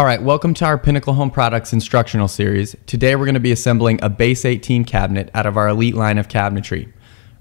Alright, welcome to our Pinnacle Home Products instructional series. Today we're going to be assembling a base 18 cabinet out of our elite line of cabinetry.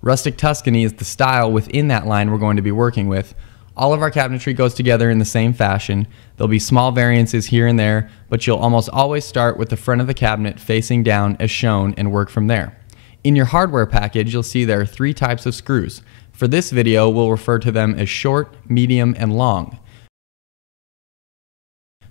Rustic Tuscany is the style within that line we're going to be working with. All of our cabinetry goes together in the same fashion. There'll be small variances here and there, but you'll almost always start with the front of the cabinet facing down as shown and work from there. In your hardware package, you'll see there are 3 types of screws. For this video, we'll refer to them as short, medium, and long.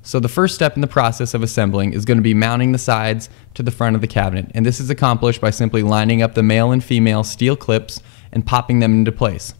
So the first step in the process of assembling is going to be mounting the sides to the front of the cabinet, and this is accomplished by simply lining up the male and female steel clips and popping them into place.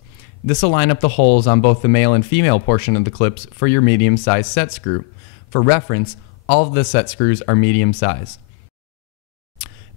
This will line up the holes on both the male and female portion of the clips for your medium-sized set screw. For reference, all of the set screws are medium size.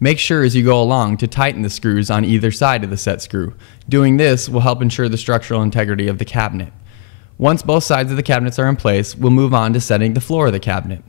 Make sure as you go along to tighten the screws on either side of the set screw. Doing this will help ensure the structural integrity of the cabinet. Once both sides of the cabinets are in place, we'll move on to setting the floor of the cabinet.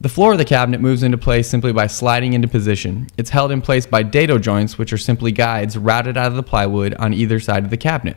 The floor of the cabinet moves into place simply by sliding into position. It's held in place by dado joints, which are simply guides routed out of the plywood on either side of the cabinet.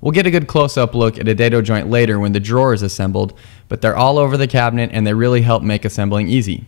We'll get a good close-up look at a dado joint later when the drawer is assembled, but they're all over the cabinet and they really help make assembling easy.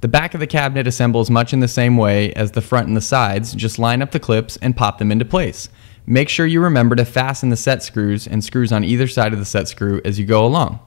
The back of the cabinet assembles much in the same way as the front and the sides. Just line up the clips and pop them into place. Make sure you remember to fasten the set screws and screws on either side of the set screw as you go along.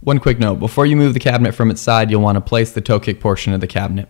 One quick note, before you move the cabinet from its side, you'll want to place the toe kick portion of the cabinet.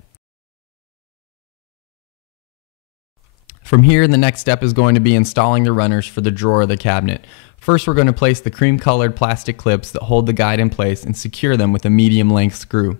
From here, the next step is going to be installing the runners for the drawer of the cabinet. First, we're going to place the cream-colored plastic clips that hold the guide in place and secure them with a medium-length screw.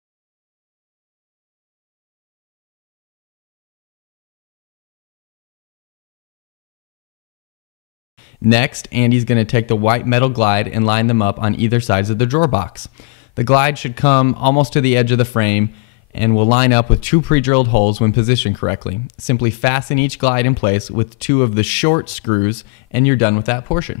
Next, Andy's going to take the white metal glide and line them up on either sides of the drawer box. The glide should come almost to the edge of the frame and will line up with 2 pre-drilled holes when positioned correctly. Simply fasten each glide in place with 2 of the short screws and you're done with that portion.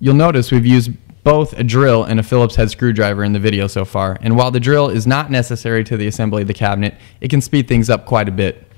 You'll notice we've used both a drill and a Phillips head screwdriver in the video so far, and while the drill is not necessary to the assembly of the cabinet, it can speed things up quite a bit.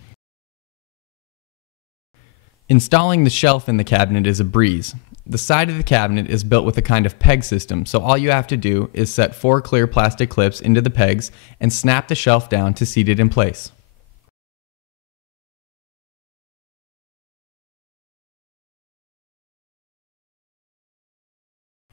Installing the shelf in the cabinet is a breeze. The side of the cabinet is built with a kind of peg system, so all you have to do is set 4 clear plastic clips into the pegs and snap the shelf down to seat it in place.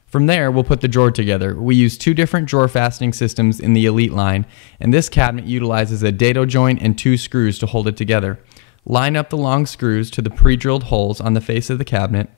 From there, we'll put the drawer together. We use 2 different drawer fastening systems in the Elite line, and this cabinet utilizes a dado joint and 2 screws to hold it together. Line up the long screws to the pre-drilled holes on the face of the cabinet,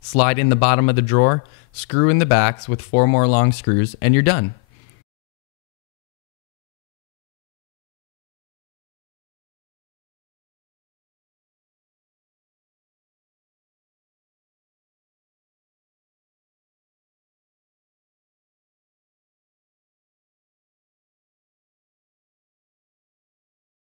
slide in the bottom of the drawer, screw in the backs with 4 more long screws, and you're done.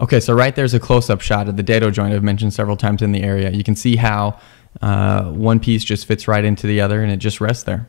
Okay, so right there's a close-up shot of the dado joint I've mentioned several times in the area. You can see how one piece just fits right into the other and it just rests there.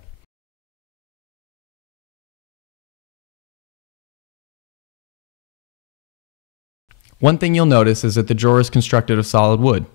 One thing you'll notice is that the drawer is constructed of solid wood.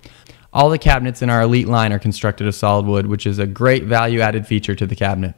All the cabinets in our Elite line are constructed of solid wood, which is a great value-added feature to the cabinet.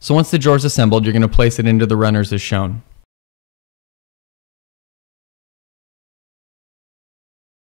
So once the drawer is assembled, you're going to place it into the runners as shown.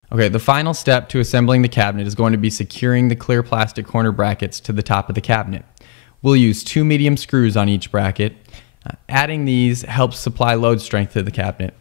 Okay, the final step to assembling the cabinet is going to be securing the clear plastic corner brackets to the top of the cabinet. We'll use 2 medium screws on each bracket. Adding these helps supply load strength to the cabinet.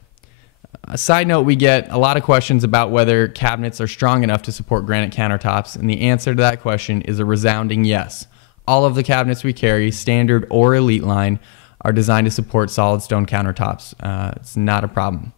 A side note, we get a lot of questions about whether cabinets are strong enough to support granite countertops, and the answer to that question is a resounding yes. All of the cabinets we carry, standard or Elite line, are designed to support solid stone countertops. It's not a problem.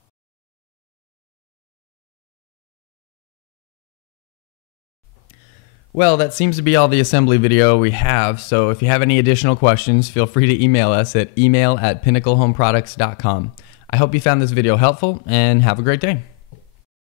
Well, that seems to be all the assembly video we have, so if you have any additional questions, feel free to email us at email@pinnaclehomeproducts.com. I hope you found this video helpful, and have a great day.